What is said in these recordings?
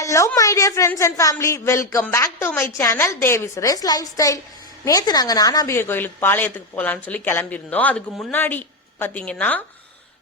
Hello my dear friends and family, welcome back to my channel Davis Race Lifestyle. நேத்து நாங்க ஞானாம்பிகை கோயிலுக்கு பாளையத்துக்கு போலான்னு சொல்லி கிளம்பியிருந்தோம். அதுக்கு முன்னாடி பாத்தீங்கன்னா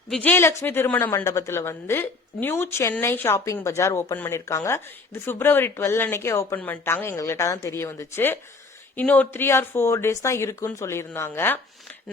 விஜயலட்சுமி திருமண மண்டபத்துல நியூ சென்னை ஷாப்பிங் பஜார் ஓபன் பண்ணிருக்காங்க. இது February 12 அன்னைக்கே ஓபன் பண்ணிட்டாங்க. எங்களுக்கு தான் தெரிய வந்துச்சு. இன்னும் 3 or 4 days தான் இருக்குன்னு சொல்லியிருந்தாங்க.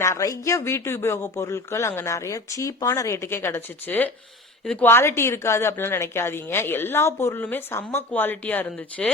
நிறைய வீட்டு உபயோக பொருட்கள் அங்க நிறைய சீப்பான ரேட்டுக்கே கிடைச்சிச்சு. இது குவாலிட்டி இருக்காது அப்படின்னு நினைக்காதீங்க. எல்லா பொருளுமே செம்ம குவாலிட்டியா இருந்துச்சு.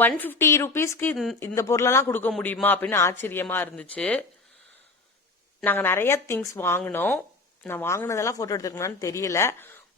150 rupeesக்கு இந்த பொருளெல்லாம் கொடுக்க முடியுமா அப்படின்னு ஆச்சரியமா இருந்துச்சு. நாங்க நிறைய திங்ஸ் வாங்கினோம். நான் வாங்கினதெல்லாம் போட்டோ எடுத்துக்கணும்னு தெரியல,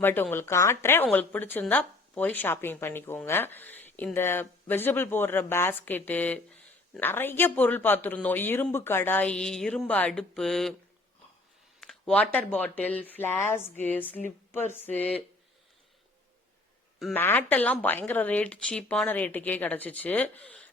பட் உங்களுக்கு காட்டுறேன். உங்களுக்கு பிடிச்சிருந்தா போய் ஷாப்பிங் பண்ணிக்கோங்க. இந்த வெஜிடபிள் போடுற பேஸ்கெட்டு, நிறைய பொருள் பார்த்துருந்தோம். இரும்பு கடாய், இரும்பு அடுப்பு, வாட்டர் பாட்டில், பிளாஸ்கு, ஸ்லிப்பர்ஸு, மேட் எல்லாம் பயங்கர ரேட், சீப்பான ரேட்டுக்கே கிடைச்சிச்சு.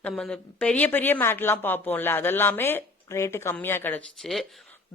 நம்ம இந்த பெரிய பெரிய மேட் எல்லாம் பார்ப்போம்ல, அதெல்லாமே ரேட்டு கம்மியா கிடைச்சிச்சு.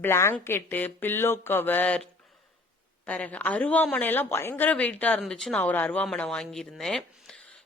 பிளாங்கெட்டு, பில்லோ கவர், பிறகு அருவாமனை எல்லாம் பயங்கர வெயிட்டா இருந்துச்சு. நான் ஒரு அருவாமனை வாங்கியிருந்தேன்.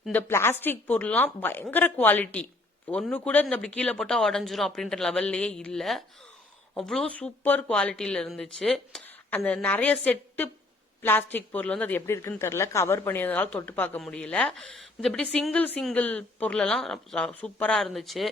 இந்த பிளாஸ்டிக் பொருள்லாம் பயங்கர குவாலிட்டி. ஒன்னு கூட இந்த அப்படி கீழே போட்டா உடஞ்சிரும் அப்படின்ற லெவல்லயே இல்ல. அவ்வளோ சூப்பர் குவாலிட்டியில இருந்துச்சு. அந்த நிறைய செட்டு பிளாஸ்டிக் பொருள் அது எப்படி இருக்குன்னு தெரியல, கவர் பண்ணியதுனால தொட்டு பார்க்க முடியல. இது எப்படி சிங்கிள் பொருள் எல்லாம் சூப்பரா இருந்துச்சு.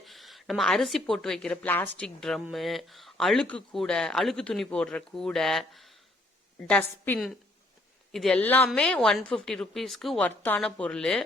நம்ம அரிசி போட்டு வைக்கிற பிளாஸ்டிக் ட்ரம்மு, அழுக்கு துணி போடுற கூடை, டஸ்ட்பின், இது எல்லாமே 150 rupeesக்கு ஒர்த்தான பொருள்.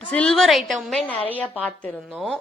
சில்வர் ஐட்டமுமே நிறைய பார்த்திருந்தோம்.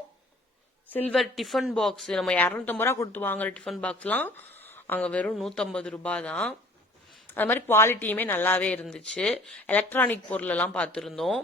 சில்வர் டிஃபன் பாக்ஸ், நம்ம 250 ரூபா கொடுத்து வாங்குற டிஃபன் பாக்ஸ்லாம் அங்க வெறும் 150 ரூபாய் தான். அது மாதிரி குவாலிட்டியுமே நல்லாவே இருந்துச்சு. எலக்ட்ரானிக் பொருள் எல்லாம் பார்த்துருந்தோம்.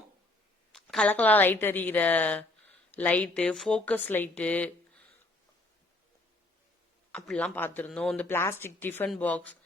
கலர் லைட் எரியிற லைட்டு, ஃபோக்கஸ் லைட்டு அப்படிலாம் பார்த்துருந்தோம். இந்த பிளாஸ்டிக் டிஃபன் பாக்ஸ்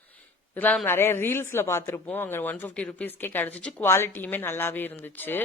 இதெல்லாம் நம்ம நிறைய ரீல்ஸ்ல பார்த்துருப்போம். அங்க 150 rupeesக்கே கிடைச்சிச்சு. குவாலிட்டியுமே நல்லாவே இருந்துச்சு.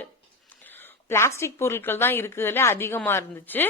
பிளாஸ்டிக் பொருட்கள் தான் இருக்குதுல அதிகமா இருந்துச்சு.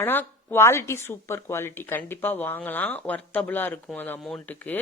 ஆனா குவாலிட்டி சூப்பர் குவாலிட்டி, கண்டிப்பா வாங்கலாம். ஒர்த்தபிளா இருக்கும் அந்த அமௌண்ட்டுக்கு.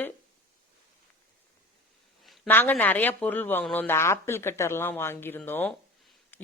நாங்க நிறைய பொருள் வாங்கினோம். இந்த ஆப்பிள் கட்டர்லாம் வாங்கியிருந்தோம்,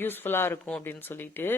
யூஸ்ஃபுல்லா இருக்கும் அப்படின்னு சொல்லிட்டு.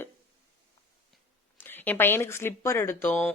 என் பையனுக்கு ஸ்லிப்பர் எடுத்தோம்.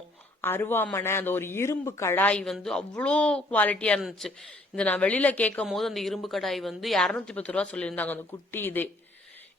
அருவாமனை, அந்த ஒரு இரும்பு கடாய் அவ்வளோ குவாலிட்டியா இருந்துச்சு. இந்த நான் வெளியில கேட்கும் போது அந்த இரும்பு கடாய் 210 ரூபா சொல்லியிருந்தாங்க. அந்த குட்டி இதே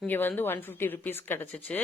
இங்க 150 rupees கிடைச்சிச்சு.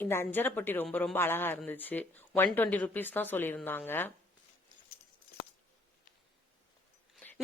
இந்த அஞ்சரைப்பட்டி ரொம்ப ரொம்ப அழகா இருந்துச்சு. 120 rupees தான் சொல்லியிருந்தாங்க.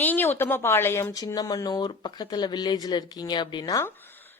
நீங்க உத்தமபாளையம், சின்னமன்னூர் பக்கத்துல வில்லேஜ்ல இருக்கீங்க அப்படின்னா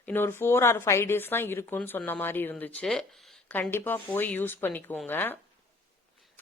இன்னொரு 4 or 5 days தான் இருக்கும்னு சொன்ன மாதிரி இருந்துச்சு. கண்டிப்பா போய் யூஸ் பண்ணிக்கோங்க.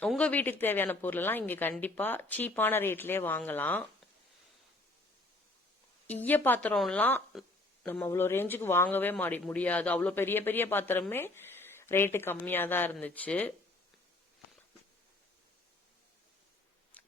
உங்க வீட்டுக்கு தேவையான பொருள் எல்லாம் இங்க கண்டிப்பா சீப்பான ரேட்லயே வாங்கலாம். ஈய பாத்திரம்லாம் நம்ம அவ்வளோ ரேஞ்சுக்கு வாங்கவே முடியாது. அவ்வளோ பெரிய பெரிய பாத்திரமே ரேட்டு கம்மியா தான் இருந்துச்சு.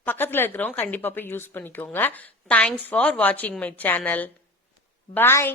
பக்கத்துல இருக்கிறவங்க கண்டிப்பா போய் யூஸ் பண்ணிக்கோங்க. தேங்க்ஸ் ஃபார் வாட்சிங் மை சேனல். பாய்.